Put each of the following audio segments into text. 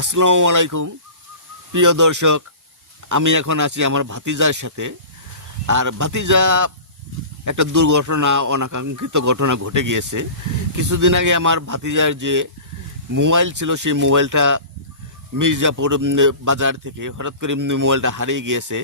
আসসালামু আলাইকুম প্রিয় দর্শক, আমি এখন আছি আমার ভাতিজার সাথে। আর ভাতিজা একটা দুর্ঘটনা, অনাকাঙ্ক্ষিত ঘটনা ঘটে গিয়েছে। কিছুদিন আগে আমার ভাতিজার যে মোবাইল ছিল, সেই মোবাইলটা মির্জাপুর বাজার থেকে হঠাৎ করে মোবাইলটা হারিয়ে গিয়েছে।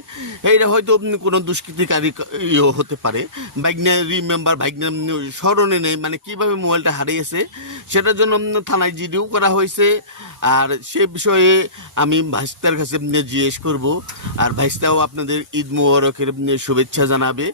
এইটা হয়তো কোনো দুষ্কৃতিকারী হতে পারে। ভাইগনা রিমেম্বার, ভাইগনা স্মরণে নেই মানে কিভাবে মোবাইলটা হারিয়েছে, সেটার জন্য থানায় জিডিও করা হয়েছে। আর সে বিষয়ে আমি ভাইস্তার কাছে জিজ্ঞেস করব। আর ভাইস্তাও আপনাদের ঈদ মোবারকের শুভেচ্ছা জানাবে।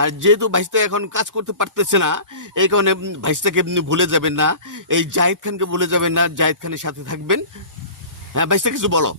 আর যেহেতু ভাইস্তা এখন কাজ করতে পারতেছে না, এই কারণে ভাইস্তাকে ভুলে যাবেন না, এই জাহিদ খানকে ভুলে যাবেন না, জাহিদ খানের সাথে থাকবেন। হ্যাঁ ভাইস্তা, কিছু বলো।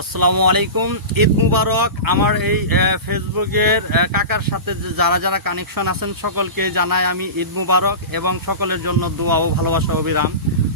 আসসালামু আলাইকুম, ঈদ মুবারক। আমার এই ফেসবুকের কাকার সাথে যারা যারা কানেকশন আছেন সকলকে জানাই আমি ঈদ মুবারক এবং সকলের জন্য দোয়া ও ভালোবাসা অবিরাম।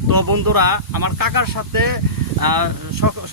তো বন্ধুরা, আমার কাকার সাথে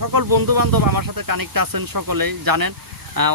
সকল বন্ধু বান্ধব আমার সাথে কানেক্ট আছেন, সকলেই জানেন।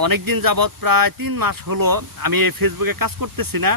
অনেক দিন যাবৎ প্রায় 3 মাস হলো আমি এই ফেসবুকে কাজ করতেছি না।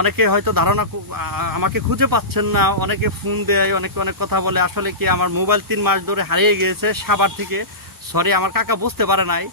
অনেকে হয়তো ধারণা আমাকে খুঁজে পাচ্ছেন না, অনেকে ফোন দেয়, অনেকে অনেক কথা বলে। আসলে কি, আমার মোবাইল 3 মাস ধরে হারিয়ে গিয়েছে সাভার থেকে। সরি, আমার কাকা বুঝতে পারে নাই,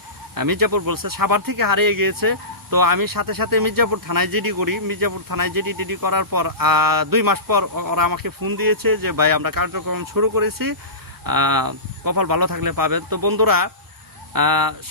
মির্জাপুর বলছে, সাভার থেকে হারিয়ে গিয়েছে। তো আমি সাথে সাথে মির্জাপুর থানায় জিডি করি। মির্জাপুর থানায় জিডি করার পর 2 মাস পর ওরা আমাকে ফোন দিয়েছে যে ভাই, আমরা কার্যক্রম শুরু করেছি, কপাল ভালো থাকলে পাবেন। তো বন্ধুরা,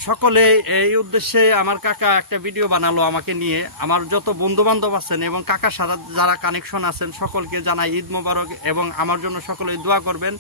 সকলে এই উদ্দেশ্যে আমার কাকা একটা ভিডিও বানালো আমাকে নিয়ে। আমার যত বন্ধু বান্ধব আছেন এবং কাকার সাথে যারা কানেকশন আছেন সকলকে জানাই ঈদ মোবারক এবং আমার জন্য সকলেই দোয়া করবেন।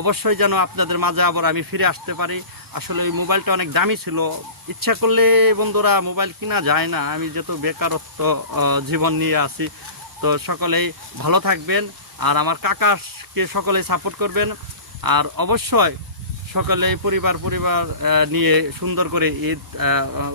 অবশ্যই যেন আপনাদের মাঝে আবার আমি ফিরে আসতে পারি। আসলে ওই মোবাইলটা অনেক দামি ছিল, ইচ্ছা করলে বন্ধুরা মোবাইল কিনা যায় না। আমি যেহেতু বেকারত্ব জীবন নিয়ে আছি, তো সকলেই ভালো থাকবেন আর আমার কাকাকে সকলেই সাপোর্ট করবেন। আর অবশ্যই সকলেই পরিবার নিয়ে সুন্দর করে ঈদ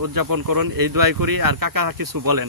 উদযাপন করুন, এই দোয়াই করি। আর কাকা কিছু বলেন।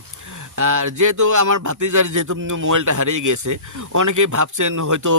আর যেহেতু আমার ভাতিজার যেহেতু মোবাইলটা হারিয়ে গেছে, অনেকেই ভাবছেন হয়তো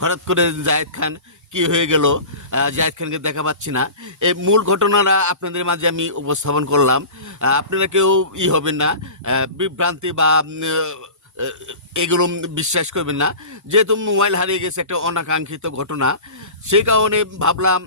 হঠাৎ করে জায়েদ খান কি হয়ে গেল, জায়েদ খানকে দেখা পাচ্ছি না। এই মূল ঘটনাটা আপনাদের মাঝে আমি উপস্থাপন করলাম। আপনারা কেউ হবেন না, বিভ্রান্তি বা এগুলো বিশ্বাস করবেন না। যেহেতু মোবাইল হারিয়ে গেছে, একটা অনাকাঙ্ক্ষিত ঘটনা, সেই কারণে ভাবলাম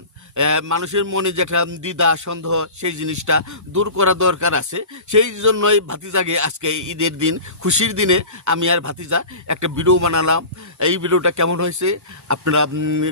মানুষের মনে যেটা দ্বিধা সন্দেহ, সেই জিনিসটা দূর করা দরকার আছে। সেই জন্যই ভাতিজাকে আজকে ঈদের দিন, খুশির দিনে আমি আর ভাতিজা একটা ভিডিও বানালাম। এই ভিডিওটা কেমন হয়েছে আপনারা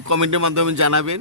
কমেন্টের মাধ্যমে জানাবেন।